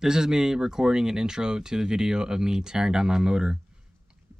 This is me recording an intro to the video of me tearing down my motor,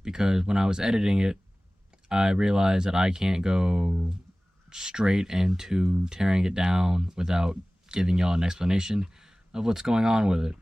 because when I was editing it, I realized that I can't go straight into tearing it down without giving y'all an explanation of what's going on with it.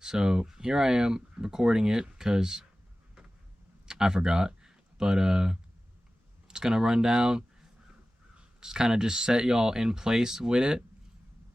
So here I am recording it because I forgot, but it's gonna run down. Just kind of just set y'all in place with it,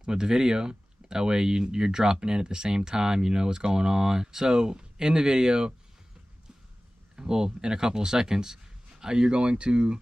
with the video. That way you're dropping in at the same time, you know what's going on. So in the video, well, in a couple of seconds, you're going to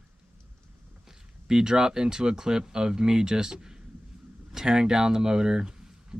be dropped into a clip of me just tearing down the motor,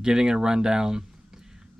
giving it a rundown.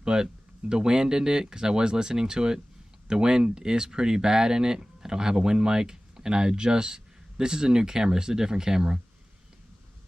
But the wind in it, because I was listening to it, the wind is pretty bad in it. I don't have a wind mic, and this is a new camera, this is a different camera,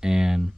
and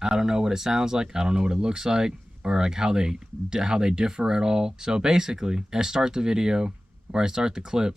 I don't know what it sounds like, I don't know what it looks like, or like how they differ at all. So basically, I start the video, or I start the clip,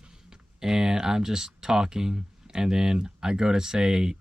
and I'm just talking, and then I go to say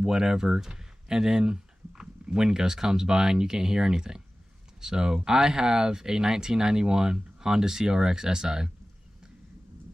whatever, and then wind gust comes by and you can't hear anything. So I have a 1991 Honda CRX SI.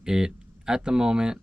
It, at the moment,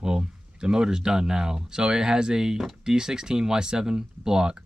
well, the motor's done now. So it has a D16 Y7 block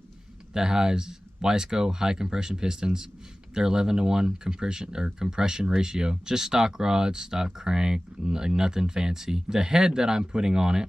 that has Wiseco high compression pistons. They're 11:1 compression ratio. Just stock rods, stock crank, nothing fancy. The head that I'm putting on it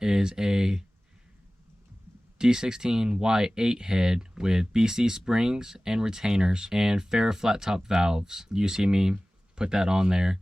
is a D16 Y8 head with BC springs and retainers and fair flat top valves. You see me put that on there,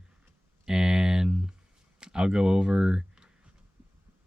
and I'll go over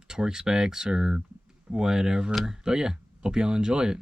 torque specs or whatever. But yeah, hope y'all enjoy it.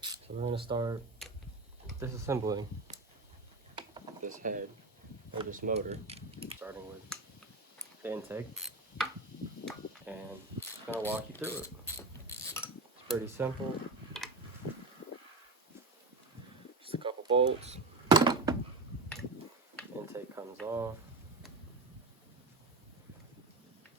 So we're gonna start disassembling this head, or this motor, starting with the intake, and I'm just gonna walk you through it. It's pretty simple. Just a couple bolts, intake comes off.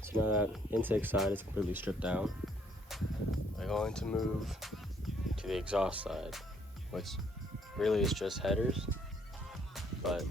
So now that intake side is completely stripped down, I'm going to move to the exhaust side, which really is just headers, but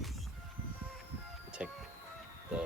take the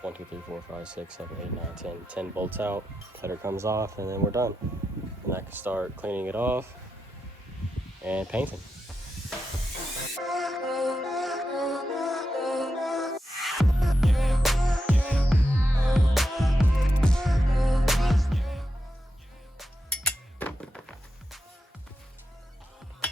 1, 2, 3, 4, 5, 6, 7, 8, 9, 10 bolts out, header comes off, and then we're done. And I can start cleaning it off and painting.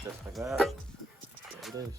Just like that. There it is.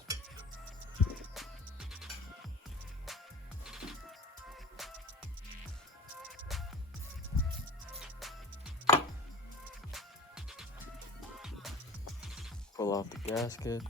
Pull off the gasket.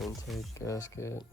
Intake gasket.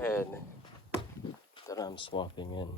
Head that I'm swapping in.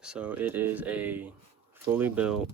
So it is a fully built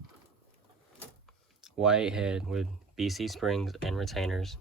Y8 head with BC springs and retainers.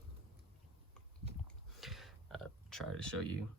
I'll try to show you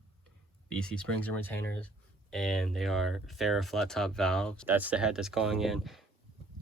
BC springs and retainers, and they are fair flat top valves. That's the head that's going in.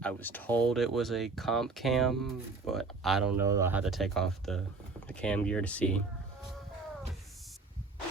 I was told it was a comp cam, but I don't know. I'll have to take off the cam gear to see.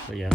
But yeah.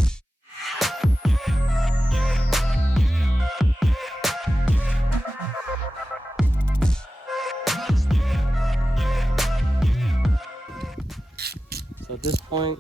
this point,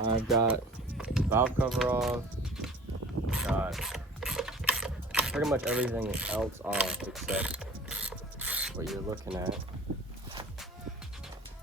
I've got the valve cover off, got pretty much everything else off except what you're looking at.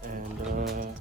And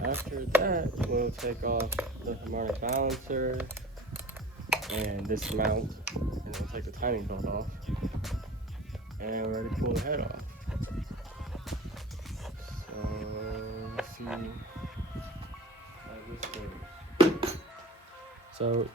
after that, we'll take off the harmonic balancer and this mount, and then take the timing belt off, and we're ready to pull the head off. So let's see how this goes. So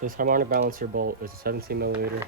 this harmonic balancer bolt is a 17 millimeter.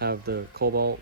Have the cobalt.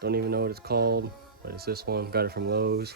Don't even know what it's called, but it's this one. Got it from Lowe's.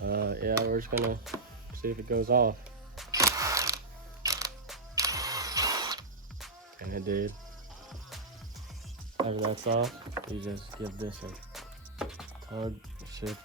Yeah, we're just gonna see if it goes off. And it did. After that's off, you just give this a tug. Shit.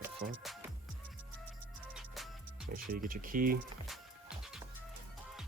The fuck? Make sure you get your key.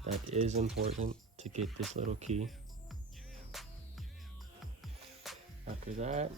That is important, to get this little key. After that,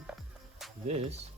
this,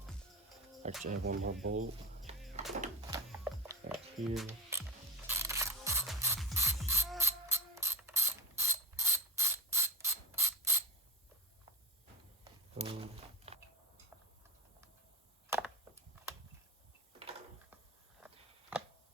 actually I have one more bolt back here. Boom.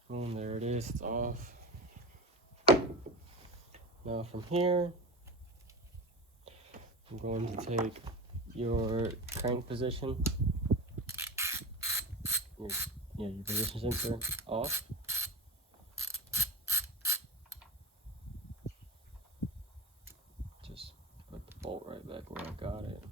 Boom, there it is, it's off. Now from here, I'm going to take your crank position, your position sensor off. Just put the bolt right back where I got it.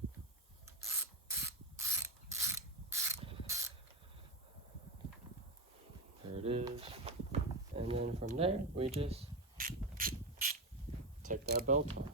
There it is. And then from there, we just take that belt off.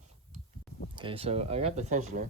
Okay, so I got the tensioner.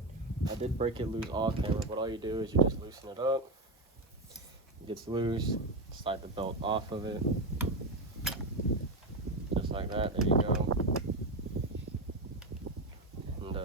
I did break it loose off camera, but all you do is you just loosen it up. It gets loose, slide the belt off of it. Just like that, there you go. And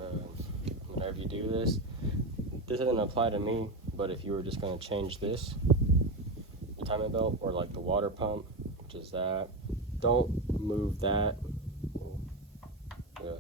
whenever you do this doesn't apply to me, but if you were just gonna change this, the timing belt, or like the water pump, which is that, don't move that.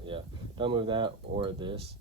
Yeah, don't move that or this,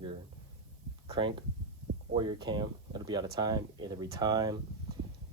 your crank or your cam. It'll be out of time, every time,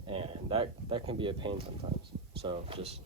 and that can be a pain sometimes. So just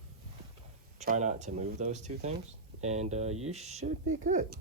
try not to move those two things, and you should be good.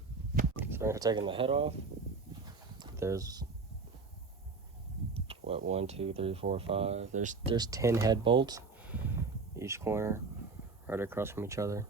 So after taking the head off, there's what, 1, 2, 3, 4, 5. There's 10 head bolts each corner, right across from each other.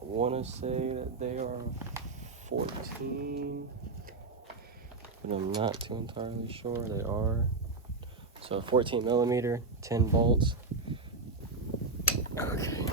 I want to say that they are 14, but I'm not too entirely sure. They are. So 14 millimeter, 10 bolts. Okay.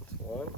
That's one.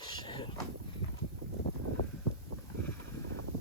Shit.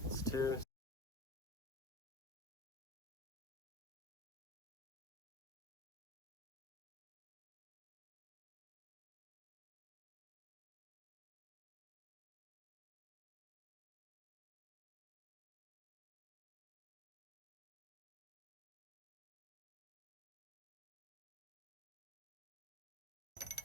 That's two.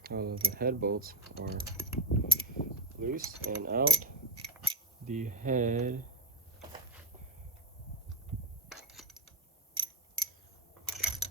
All of the head bolts are loose and out. The head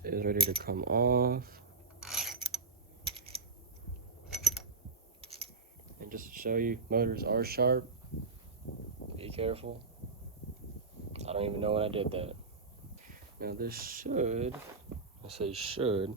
is ready to come off. And just to show you, motors are sharp. Be careful. I don't even know when I did that. Now this should, I say should,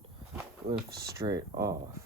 lift straight off,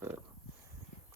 but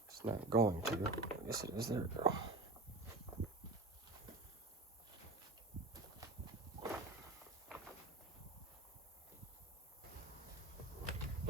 it's not going to. Yes it is, there we go.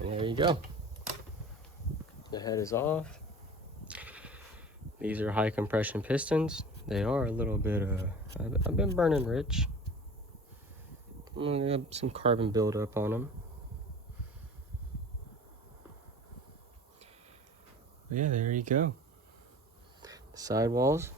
And there you go. The head is off. These are high compression pistons. They are a little bit, I've been burning rich. They have some carbon buildup on them. But yeah, there you go. The sidewalls,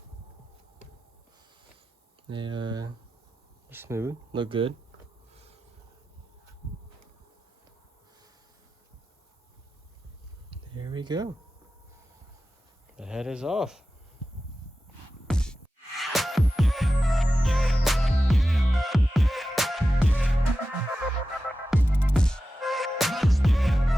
they are smooth, look good. There we go. The head is off.